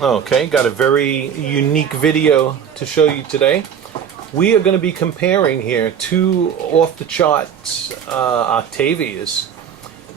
Okay, got a very unique video to show you today. We are going to be comparing here two off-the-charts Octavias.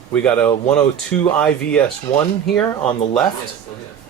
We got a 102 IVS1 here on the left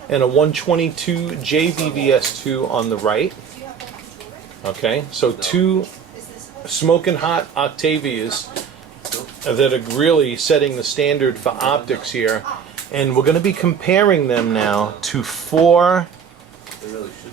and a 122 JVVS2 on the right. Okay, so two smoking hot Octavias that are really setting the standard for optics here. And we're going to be comparing them now to four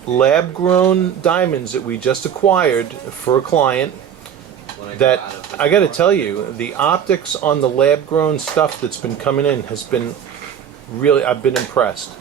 lab-grown diamonds that we just acquired for a client. That, I got to tell you, the optics on the lab-grown stuff that's been coming in has been really, I've been impressed.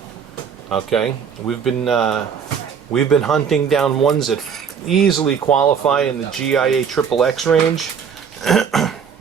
Okay, we've been hunting down ones that easily qualify in the GIA XXX range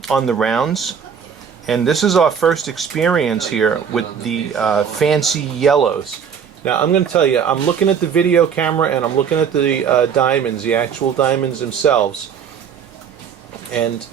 on the rounds. And this is our first experience here with the fancy yellows. Now I'm going to tell you, I'm looking at the video camera and I'm looking at the diamonds, the actual diamonds themselves. And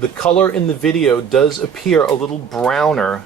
the color in the video does appear a little browner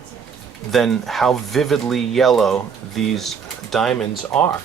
than how vividly yellow these diamonds are.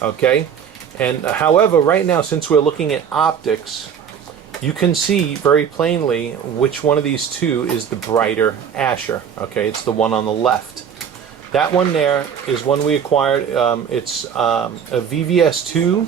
Okay? And however, right now, since we're looking at optics, you can see very plainly which one of these two is the brighter Asscher. Okay, it's the one on the left. That one there is one we acquired. It's a VVS2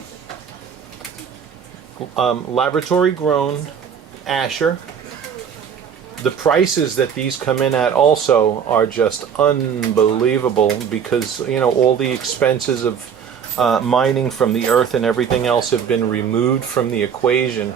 laboratory grown Asscher. The prices that these come in at also are just unbelievable because, you know, all the expenses of mining from the earth and everything else have been removed from the equation.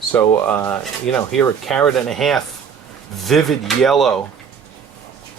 So, you know, here a carat and a half, vivid yellow.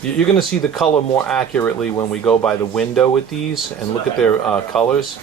You're going to see the color more accurately when we go by the window with these and look at their colors.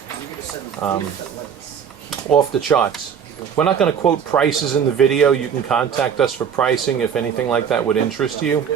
Off the charts. We're not going to quote prices in the video. You can contact us for pricing if anything like that would interest you.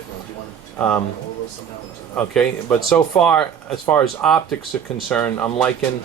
Okay, but so far as optics are concerned, I'm liking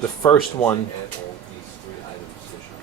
the first one.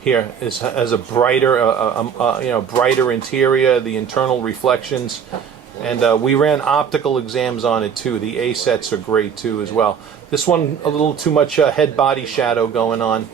Here has a brighter, you know, brighter interior, the internal reflections, and we ran optical exams on it too. The A sets are great too as well. This one a little too much head-body shadow going on.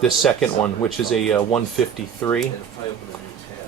This second one, which is a 153.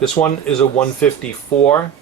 This one is a 154.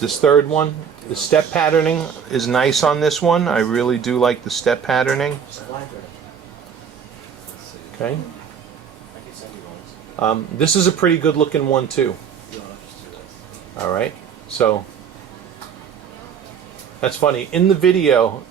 This third one, the step patterning is nice on this one. I really do like the step patterning. Okay. This is a pretty good looking one too. Alright, so that's funny. In the video,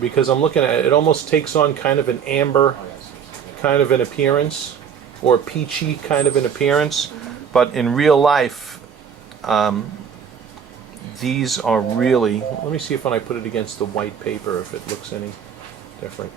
because I'm looking at it, it almost takes on kind of an amber kind of an appearance, or peachy kind of an appearance, but in real life, these are really, let me see if when I put it against the white paper if it looks any different.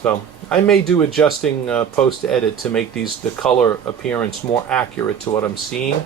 So I may do adjusting post-edit to make these the color appearance more accurate to what I'm seeing.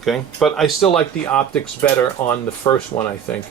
Okay, but I still like the optics better on the first one, I think.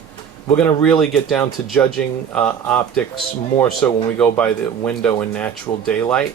We're going to really get down to judging optics more so when we go by the window in natural daylight.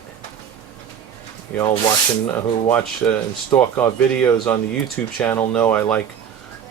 You all watching who watch and stalk our videos on the YouTube channel know I like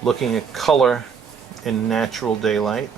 looking at color in natural daylight.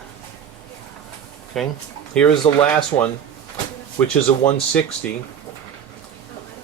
Okay, here is the last one, which is a 160.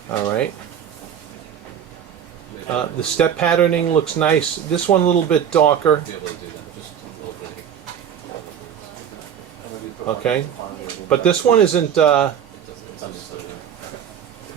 All right. The step patterning looks nice. This one a little bit darker. Okay, but this one isn't. You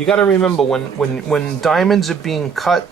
got to remember when diamonds are being cut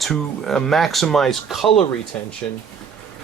to maximize color retention,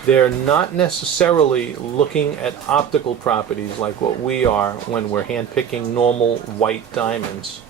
they're not necessarily looking at optical properties like what we are when we're hand-picking normal white diamonds.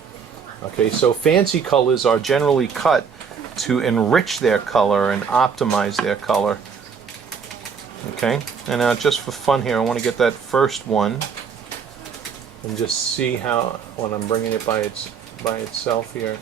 Okay, so fancy colors are generally cut to enrich their color and optimize their color. Okay, and now just for fun here, I want to get that first one and just see how, when I'm bringing it by itself here.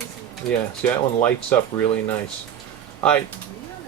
Yeah, see that one lights up really nice. Alright,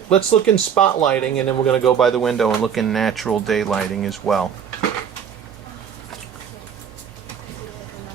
let's look in spotlighting, and then we're going to go by the window and look in natural daylighting as well.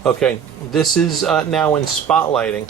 Okay, this is now in spotlighting,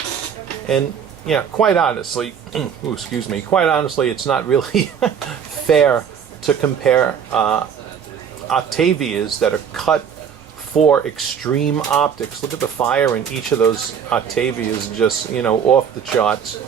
and Yeah, quite honestly, ooh, excuse me, quite honestly, it's not really fair to compare Octavias that are cut for extreme optics. Look at the fire in each of those Octavias, just, you know, off the charts,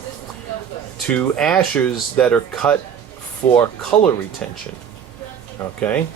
to Ascher's that are cut for color retention. Okay?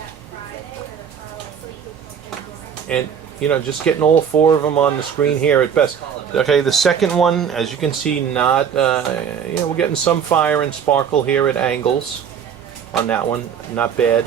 And, you know, just getting all four of them on the screen here at best. Okay, the second one, as you can see, not, you know, we're getting some fire and sparkle here at angles on that one. Not bad.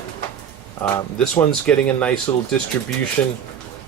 This one's getting a nice little distribution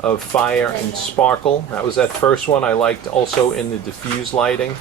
of fire and sparkle. That was that first one I liked also in the diffuse lighting.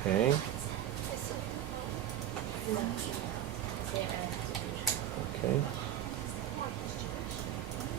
Okay. Okay.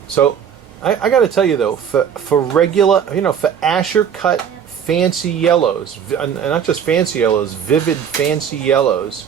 So, I got to tell you though, for regular, you know, for Asscher cut fancy yellows, and not just fancy yellows, vivid fancy yellows,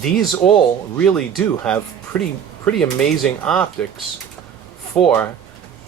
these all really do have pretty amazing optics for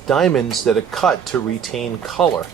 diamonds that are cut to retain color.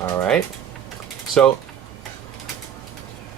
All right, so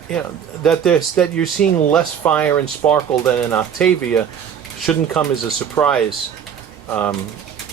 you know that you're seeing less fire and sparkle than in Octavia shouldn't come as a surprise.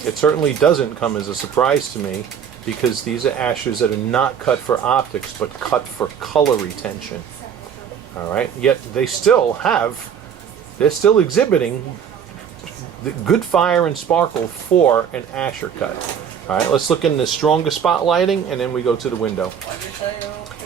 It certainly doesn't come as a surprise to me, because these are Asschers that are not cut for optics but cut for color retention. All right, yet they're still exhibiting the good fire and sparkle for an Asscher cut. All right, let's look in the stronger spotlighting, and then we go to the window.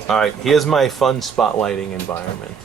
All right, here's my fun spotlighting environment.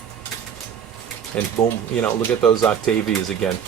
And boom, you know, look at those Octavias again.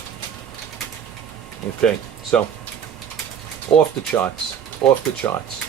Okay, so off the charts, off the charts.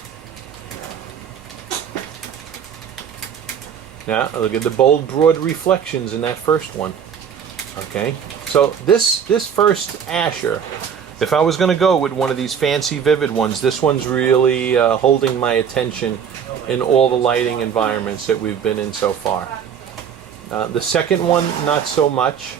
Now look at the bold, broad reflections in that first one. Okay, so this first Asscher, if I was going to go with one of these fancy vivid ones, this one's really holding my attention in all the lighting environments that we've been in so far. The second one, not so much.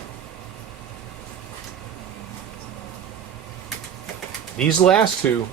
These last two,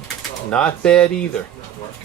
not bad either.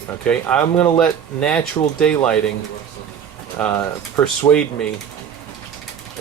Okay, I'm going to let natural daylighting persuade me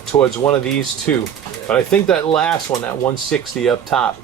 towards one of these two. But I think that last one, that 160 up top,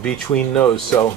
between those. So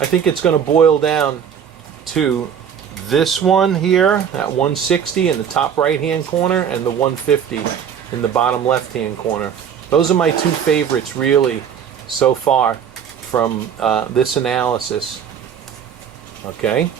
I think it's going to boil down to this one here, that 160 in the top right-hand corner, and the 150 in the bottom left-hand corner. Those are my two favorites, really, so far from this analysis. Okay?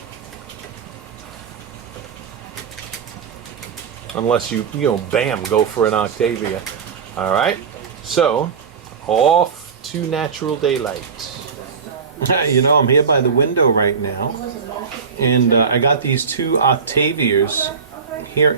Unless you know, bam, go for an Octavia. All right? So, off to natural daylight. You know, I'm here by the window right now, and I got these two Octavias here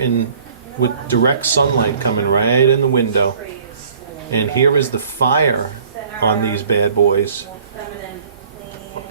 with direct sunlight coming right in the window. And here is the fire on these bad boys.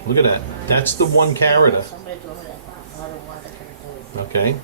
Look at that. That's the 1 carata. Okay.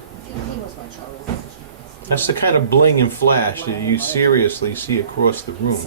That's the kind of bling and flash that you seriously see across the room.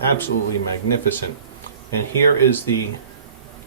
Absolutely magnificent. And here is the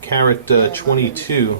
carat 22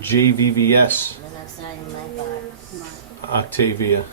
JVVS Octavia.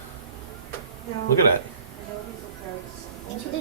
Look at that.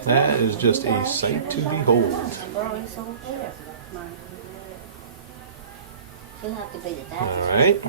That is just a sight to behold. Alright.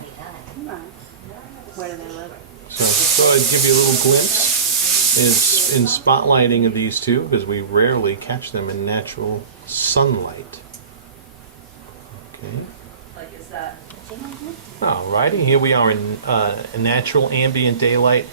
So I thought I'd give you a little glimpse in spotlighting of these two, because we rarely catch them in natural sunlight. Okay. Alrighty, here we are in natural ambient daylight.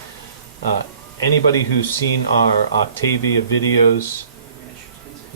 Anybody who's seen our Octavia videos,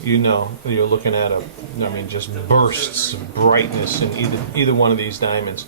you know you're looking at just bursts of brightness in either one of these diamonds.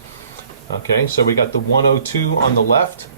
Okay, so we got the 102 on the left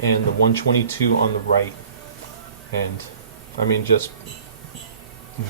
and the 122 on the right, and I mean, just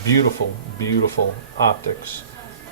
beautiful, beautiful optics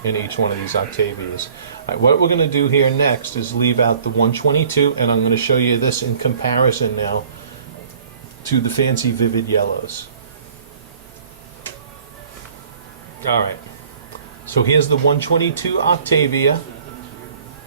in each one of these Octavias. All right, what we're going to do here next is leave out the 122, and I'm going to show you this in comparison now to the fancy vivid yellows. All right, So here's the 122 Octavia,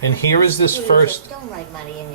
and here is this first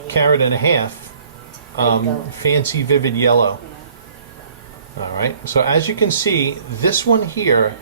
carat and a half, fancy vivid yellow. All right, so as you can see, this one here,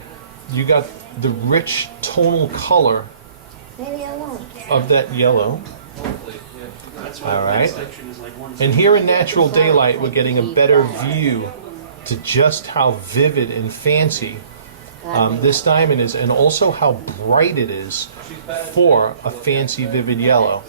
you got the rich tonal color of that yellow. All right, and here in natural daylight, we're getting a better view to just how vivid and fancy this diamond is, and also how bright it is for a fancy vivid yellow.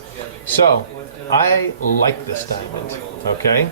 So I like this diamond. Okay,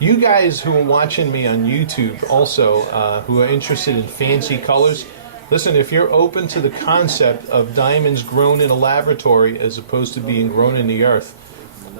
you guys who are watching me on YouTube also, who are interested in fancy colors, listen, if you're open to the concept of diamonds grown in a laboratory as opposed to being grown in the earth,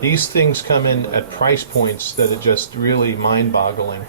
these things come in at price points that are just really mind-boggling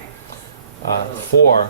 for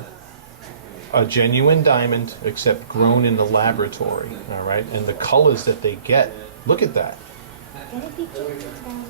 a genuine diamond, except grown in the laboratory. All right, and the colors that they get, look at that.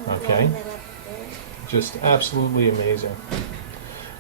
Okay, just absolutely amazing.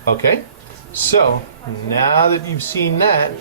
Okay, so now that you've seen that,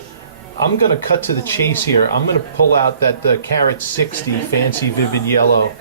I'm going to cut to the chase here. I'm going to pull out that carat 60 fancy vivid yellow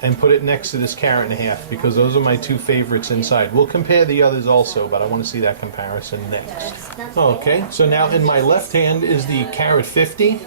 and put it next to this carat and a half, because those are my two favorites inside. We'll compare the others also, but I want to see that comparison next. Okay, so now in my left hand is the carat 50,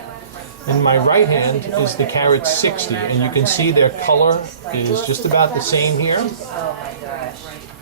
and my right hand is the carat 60, and you can see their color is just about the same here.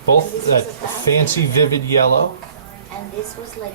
Both that fancy vivid yellow.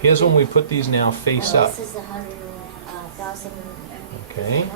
Here's when we put these now face up. Okay.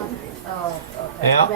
Now,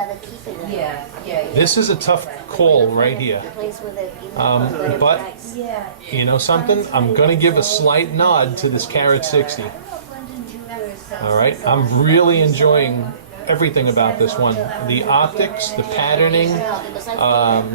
this is a tough call right here. But, you know something? I'm going to give a slight nod to this carat 60. All right? I'm really enjoying everything about this one. The optics, the patterning.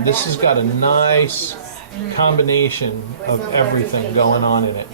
This has got a nice combination of everything going on in it.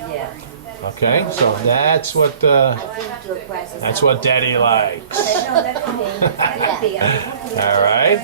Okay, so that's what Daddy likes. All right.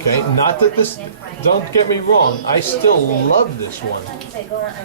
Okay, not that this. Don't get me wrong. I still love this one.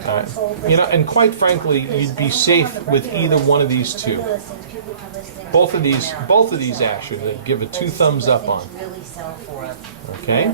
All right. You know, and quite frankly, you'd be safe with either one of these two. Both of these Asscher, they give a 2 thumbs up on. Okay.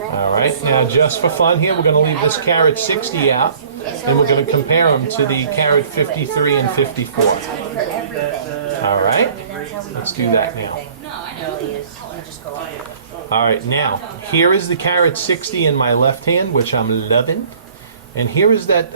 All right. Now, just for fun here, we're going to leave this carat 60 out, and we're going to compare them to the carat 53 and 54. All right. Let's do that now. All right. Now, here is the carat 60 in my left hand, which I'm loving. And here is that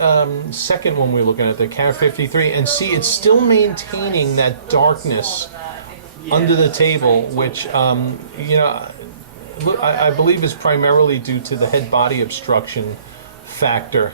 second one we're looking at, the carat 53. And see, it's still maintaining that darkness under the table, which, you know, I believe is primarily due to the head-body obstruction factor.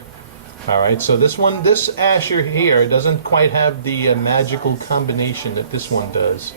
All right, so this Asscher here doesn't quite have the magical combination that this one does.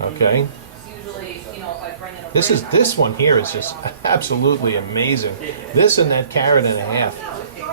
Okay. This one here is just absolutely amazing. This and that carat and a half,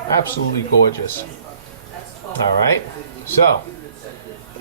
absolutely gorgeous. All right, so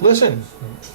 listen,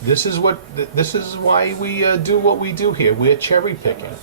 this is why we do what we do here. We're cherry picking.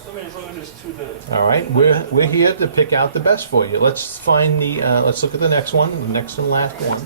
All right, we're here to pick out the best for you. Let's find the. Let's look at the next one, the next and last one.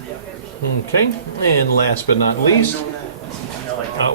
Okay, and last but not least,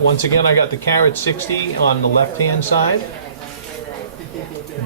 once again, I got the carat 60 on the left-hand side.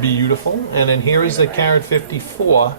Beautiful, and then here is the carat 54,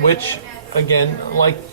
which, again,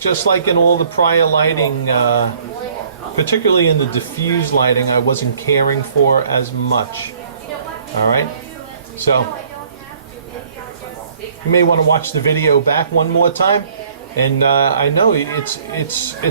just like in all the prior lighting, particularly in the diffuse lighting, I wasn't caring for as much. All right, so you may want to watch the video back one more time. And I know it's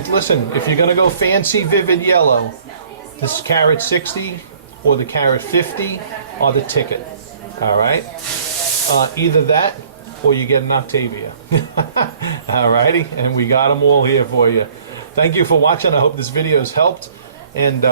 listen, if you're going to go fancy vivid yellow, this carat 60 or the carat 50 are the ticket. All right, either that or you get an Octavia. All righty, and we got them all here for you. Thank you for watching. I hope this video has helped. And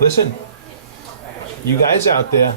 listen, you guys out there,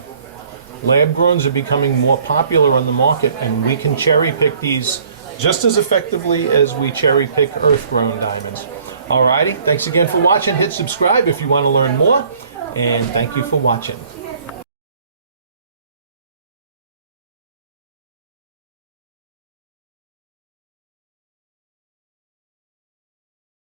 lab growns are becoming more popular on the market, and we can cherry pick these just as effectively as we cherry pick earth-grown diamonds. Alrighty, thanks again for watching. Hit subscribe if you want to learn more, and thank you for watching.